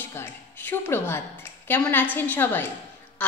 নমস্কার, সুপ্রভাত। কেমন আছেন সবাই?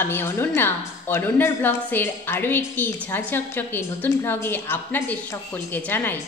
আমি অনন্যা, অনন্যার ব্লগসের আরও একটি ঝাঁঝকচকে নতুন ব্লগে আপনাদের সকলকে জানাই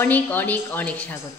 অনেক অনেক অনেক স্বাগত।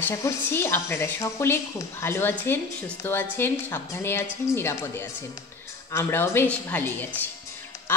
আশা করছি আপনারা সকলে খুব ভালো আছেন, সুস্থ আছেন, সাবধানে আছেন, নিরাপদে আছেন। আমরাও বেশ ভালোই আছি।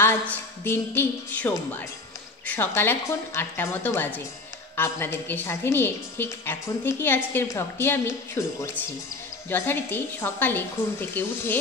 আজ দিনটি সোমবার, সকাল এখন 8টা মতো বাজে। আপনাদেরকে সাথে নিয়ে ঠিক এখন থেকেই আজকের ব্লগটি আমি শুরু করছি। যথারীতি সকালে ঘুম থেকে উঠে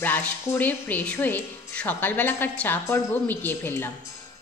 ব্রাশ করে ফ্রেশ হয়ে সকালবেলাকার চা পর্ব মিটিয়ে ফেললাম।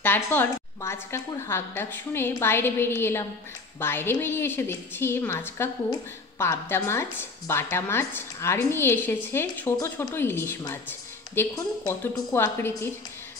তারপর মাছ কাকুর হাঁক ডাক শুনে বাইরে বেরিয়ে এলাম। বাইরে বেরিয়ে এসে দেখছি মাছ কাকু পাবদা মাছ, বাটা মাছ আর নিয়ে এসেছে ছোট ছোট ইলিশ মাছ। দেখুন কতটুকু আকৃতির।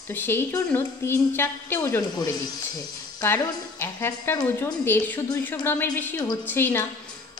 তো সেই জন্য 3-4টে ওজন করে দিচ্ছে, কারণ এক একটার ওজন 150-200 গ্রামের বেশি হচ্ছেই না।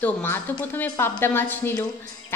তো মা তো প্রথমে পাবদা মাছ নিল,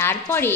তারপরে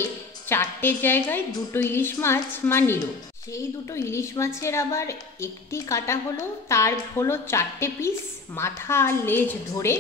4টের জায়গায় 2টো ইলিশ মাছ মা নিল। সেই 2টো ইলিশ মাছের আবার একটি কাটা হলো, তার হলো 4টে পিস মাথা আর লেজ ধরে।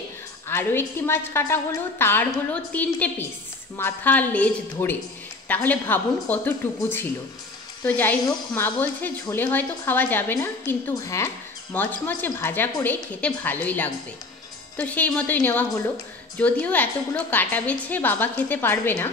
আরও একটি মাছ কাটা হলো, তার হলো 3টে পিস মাথা আর লেজ ধরে। তাহলে ভাবুন কতটুকু ছিল। তো যাই হোক, মা বলছে ঝোলে হয়তো খাওয়া যাবে না, কিন্তু হ্যাঁ মচমচে ভাজা করে খেতে ভালোই লাগবে। তো সেই মতোই নেওয়া হলো। যদিও এতগুলো কাটা বেছে বাবা খেতে পারবে না,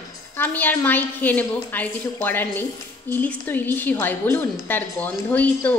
আমি আর মাই খেয়ে নেব, আর কিছু করার নেই। ইলিশ তো ইলিশই হয় বলুন, তার গন্ধই তো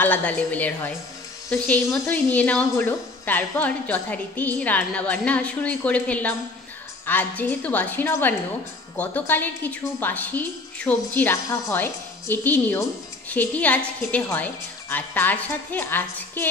আলাদা লেভেলের হয়। তো সেই মতোই নিয়ে নেওয়া হলো। তারপর যথারীতি রান্নাবান্না শুরুই করে ফেললাম। আজ যেহেতু বাসি নবান্ন, গতকালের কিছু বাসি সবজি রাখা হয়, এটি নিয়ম, সেটি আজ খেতে হয়। আর তার সাথে আজকে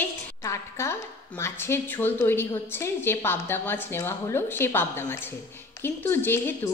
টাটকা মাছের ঝোল তৈরি হচ্ছে। যে পাবদা মাছ নেওয়া হলো সেই পাবদা মাছের। কিন্তু যেহেতু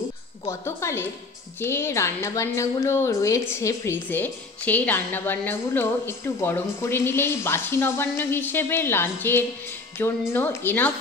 গতকালের যে রান্নাবান্নাগুলো রয়েছে ফ্রিজে, সেই রান্নাবান্নাগুলো একটু গরম করে নিলেই বাসি নবান্ন হিসেবে লাঞ্চের জন্য এনাফ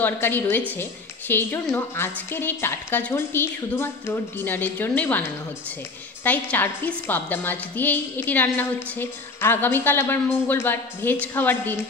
তরকারি রয়েছে। সেই জন্য আজকের এই টাটকা ঝোলটি শুধুমাত্র ডিনারের জন্যই বানানো হচ্ছে। তাই 4 পিস পাবদা মাছ দিয়েই এটি রান্না হচ্ছে। আগামীকাল আবার মঙ্গলবার, ভেজ খাওয়ার দিন,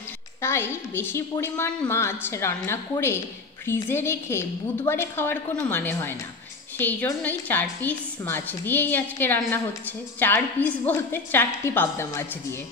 তাই বেশি পরিমাণ মাছ রান্না করে ফ্রিজে রেখে বুধবারে খাওয়ার কোনো মানে হয় না। সেই জন্যই 4 পিস মাছ দিয়েই আজকে রান্না হচ্ছে। 4 পিস বলতে 4টি পাবদা মাছ দিয়ে।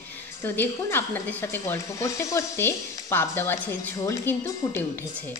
তো দেখুন, আপনাদের সাথে গল্প করতে করতে পাবদা মাছের ঝোল কিন্তু ফুটে উঠেছে।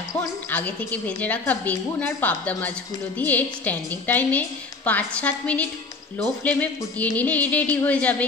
এখন আগে থেকে ভেজে রাখা বেগুন আর পাবদা মাছগুলো দিয়ে স্ট্যান্ডিং টাইমে 5-7 মিনিট লো ফ্লেমে ফুটিয়ে নিলেই রেডি হয়ে যাবে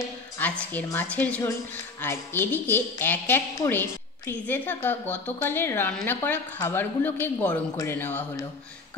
আজকের মাছের ঝোল। আর এদিকে এক এক করে ফ্রিজে থাকা গতকালের রান্না করা খাবারগুলোকে গরম করে নেওয়া হলো,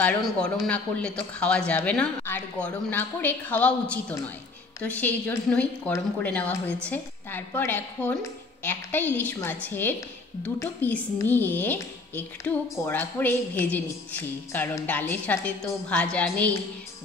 কারণ গরম না করলে তো খাওয়া যাবে না, আর গরম না করে খাওয়া উচিতও নয়। তো সেই জন্যই গরম করে নেওয়া হয়েছে। তারপর এখন একটা ইলিশ মাছের 2টো পিস নিয়ে একটু কড়া করে ভেজে নিচ্ছি, কারণ ডালের সাথে তো ভাজা নেই।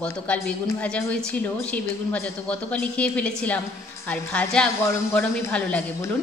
গতকাল বেগুন ভাজা হয়েছিল, সেই বেগুন ভাজা তো গতকালই খেয়ে ফেলেছিলাম। আর ভাজা গরম গরমই ভালো লাগে বলুন।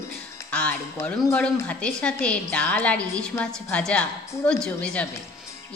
আর গরম গরম ভাতের সাথে ডাল আর ইলিশ মাছ ভাজা পুরো জমে যাবে।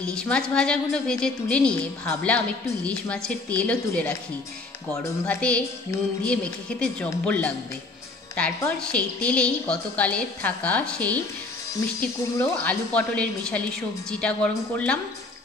ইলিশ মাছ ভাজাগুলো ভেজে তুলে নিয়ে ভাবলাম একটু ইলিশ মাছের তেলও তুলে রাখি, গরম ভাতে নুন দিয়ে মেখে খেতে জব্বর লাগবে। তারপর সেই তেলেই গতকালের থাকা সেই মিষ্টি কুমড়ো আলু পটলের মিশালি সবজিটা গরম করলাম।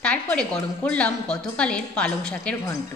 তারপরে গরম করলাম গতকালের পালং শাকের ঘন্ট।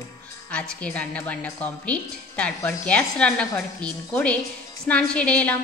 আজকের রান্নাবান্না কমপ্লিট। তারপর গ্যাস রান্নাঘর ক্লিন করে স্নান সেরে এলাম।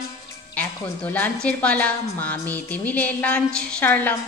এখন তো লাঞ্চের পালা, মা মেয়েতে মিলে লাঞ্চ সারলাম।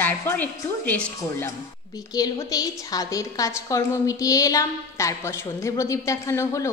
তারপর একটু রেস্ট করলাম। বিকেল হতেই ছাদের কাজকর্ম মিটিয়ে এলাম। তারপর সন্ধে প্রদীপ দেখানো হলো।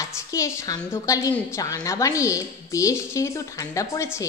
আজকে সান্ধ্যকালীন চা না বানিয়ে, বেশ যেহেতু ঠান্ডা পড়েছে,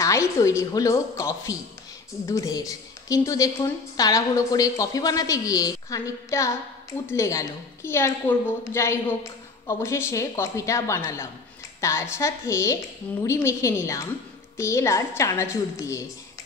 তাই তৈরি হলো কফি দুধের। কিন্তু দেখুন, তাড়াহুড়ো করে কফি বানাতে গিয়ে খানিকটা উতলে গেল। কি আর করব, যাই হোক, অবশেষে কফিটা বানালাম। তার সাথে মুড়ি মেখে নিলাম তেল আর চানাচুর দিয়ে।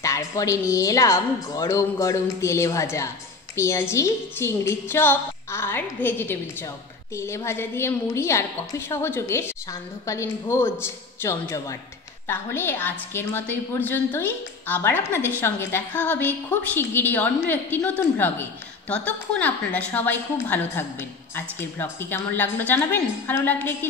তারপরে নিয়ে এলাম গরম গরম তেলে ভাজা পেঁয়াজি, চিংড়ির চপ আর ভেজিটেবিল চপ। তেলে ভাজা দিয়ে মুড়ি আর কফি সহযোগে সান্ধ্যকালীন ভোজ জমজমাট। তাহলে আজকের মতো এই পর্যন্তই। আবার আপনাদের সঙ্গে দেখা হবে খুব শিগগিরই অন্য একটি নতুন ব্লগে। ততক্ষণ আপনারা সবাই খুব ভালো থাকবেন। আজকের ব্লগটি কেমন লাগলো জানাবেন, ভালো লাগলে একটি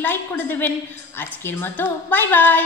লাইক করে দেবেন। আজকের মতো বাই বাই।